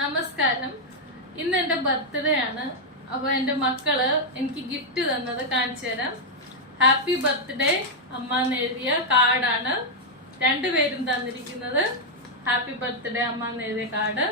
നമസ്കാരം. ഇന്ന് എന്റെ ബർത്ത്ഡേ ആണ്. അപ്പൊ എന്റെ മക്കള് എനിക്ക് ഗിഫ്റ്റ് തന്നത് കാണിച്ചു തരാം. ഹാപ്പി ബർത്ത്ഡേ അമ്മ എന്ന് എഴുതിയ കാർഡാണ് രണ്ടുപേരും തന്നിരിക്കുന്നത്. ഹാപ്പി ബർത്ത്ഡേ അമ്മ എന്ന് എഴുതിയ കാർഡ്.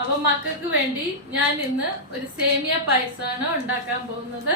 അപ്പൊ മക്കൾക്ക് വേണ്ടി ഞാൻ ഇന്ന് ഒരു സേമിയ പായസമാണ് ഉണ്ടാക്കാൻ പോകുന്നത്.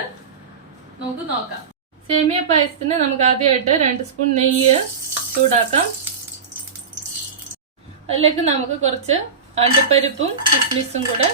നമുക്ക് നോക്കാം. സേമിയ പായസത്തിന് നമുക്ക് ആദ്യമായിട്ട് 2 സ്പൂൺ നെയ്യ് ചൂടാക്കാം. അതിലേക്ക് നമുക്ക് കുറച്ച് അണ്ടിപ്പരിപ്പും കിസ്മിസും കൂടെ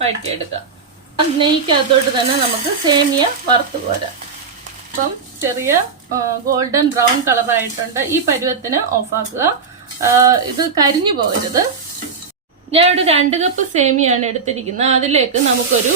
വഴറ്റിയെടുക്കാം. നെയ്ക്കകത്തോട്ട് തന്നെ നമുക്ക് സേമിയ വറുത്ത് പോരാം. അപ്പം ചെറിയ ഗോൾഡൻ ബ്രൗൺ കളറായിട്ടുണ്ട്. ഈ പരുവത്തിന് ഓഫാക്കുക. ഇത് കരിഞ്ഞു പോകരുത്. ഞാൻ ഇവിടെ 2 കപ്പ് സേമിയാണ് എടുത്തിരിക്കുന്നത്. അതിലേക്ക് നമുക്കൊരു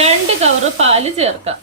2 കവറ് പാല് ചേർക്കാം.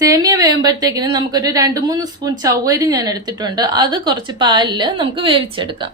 സേമിയ വേവുമ്പോഴത്തേക്കിന് നമുക്കൊരു 2-3 സ്പൂൺ ചവ്വരി ഞാൻ എടുത്തിട്ടുണ്ട്. അത് കുറച്ച് പാലില് നമുക്ക് വേവിച്ചെടുക്കാം.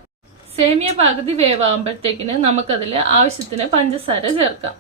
സേമിയ പകുതി വേവാകുമ്പോഴത്തേക്കിന് നമുക്കതിൽ ആവശ്യത്തിന് പഞ്ചസാര ചേർക്കാം.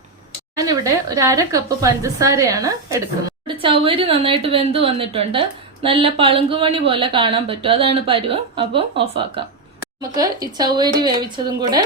ഞാനിവിടെ ഒരു 1/2 കപ്പ് പഞ്ചസാരയാണ് എടുക്കുന്നത്. ഇവിടെ ചവ്വരി നന്നായിട്ട് വെന്ത് വന്നിട്ടുണ്ട്. നല്ല പളുങ്കുമണി പോലെ കാണാൻ പറ്റും. അതാണ് പരുവം. അപ്പോൾ ഓഫാക്കാം. നമുക്ക് ഈ ചവ്വരി വേവിച്ചതും കൂടെ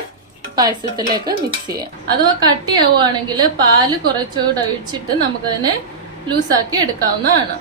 പായസത്തിലേക്ക് മിക്സ് ചെയ്യാം. അഥവാ കട്ടിയാവുകയാണെങ്കിൽ പാല് കുറച്ചുകൂടെ ഒഴിച്ചിട്ട് നമുക്കതിനെ ലൂസാക്കി എടുക്കാവുന്നതാണ്.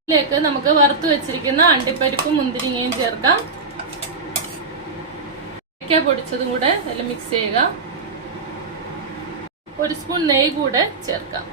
ഇതിലേക്ക് നമുക്ക് വറുത്ത് വെച്ചിരിക്കുന്ന അണ്ടിപ്പരിപ്പും മുന്തിരിങ്ങയും ചേർക്കാം. പൊടിച്ചതും കൂടെ അതിൽ മിക്സ് ചെയ്യുക. 1 സ്പൂൺ നെയ്യ് കൂടെ ചേർക്കാം.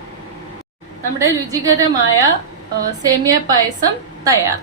നമ്മുടെ രുചികരമായ സേമിയ പായസം തയ്യാർ.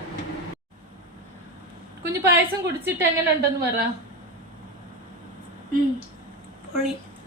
കുഞ്ഞു പായസം കുടിച്ചിട്ട് എങ്ങനെ ഉണ്ടെന്ന് പറ.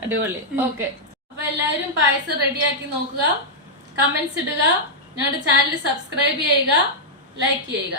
അടിപൊളി. ഓക്കെ. അപ്പൊ എല്ലാവരും പായസം റെഡിയാക്കി നോക്കുക. കമന്റ്സ് ഇടുക. ഞങ്ങളുടെ ചാനൽ സബ്സ്ക്രൈബ് ചെയ്യുക, ലൈക്ക് ചെയ്യുക.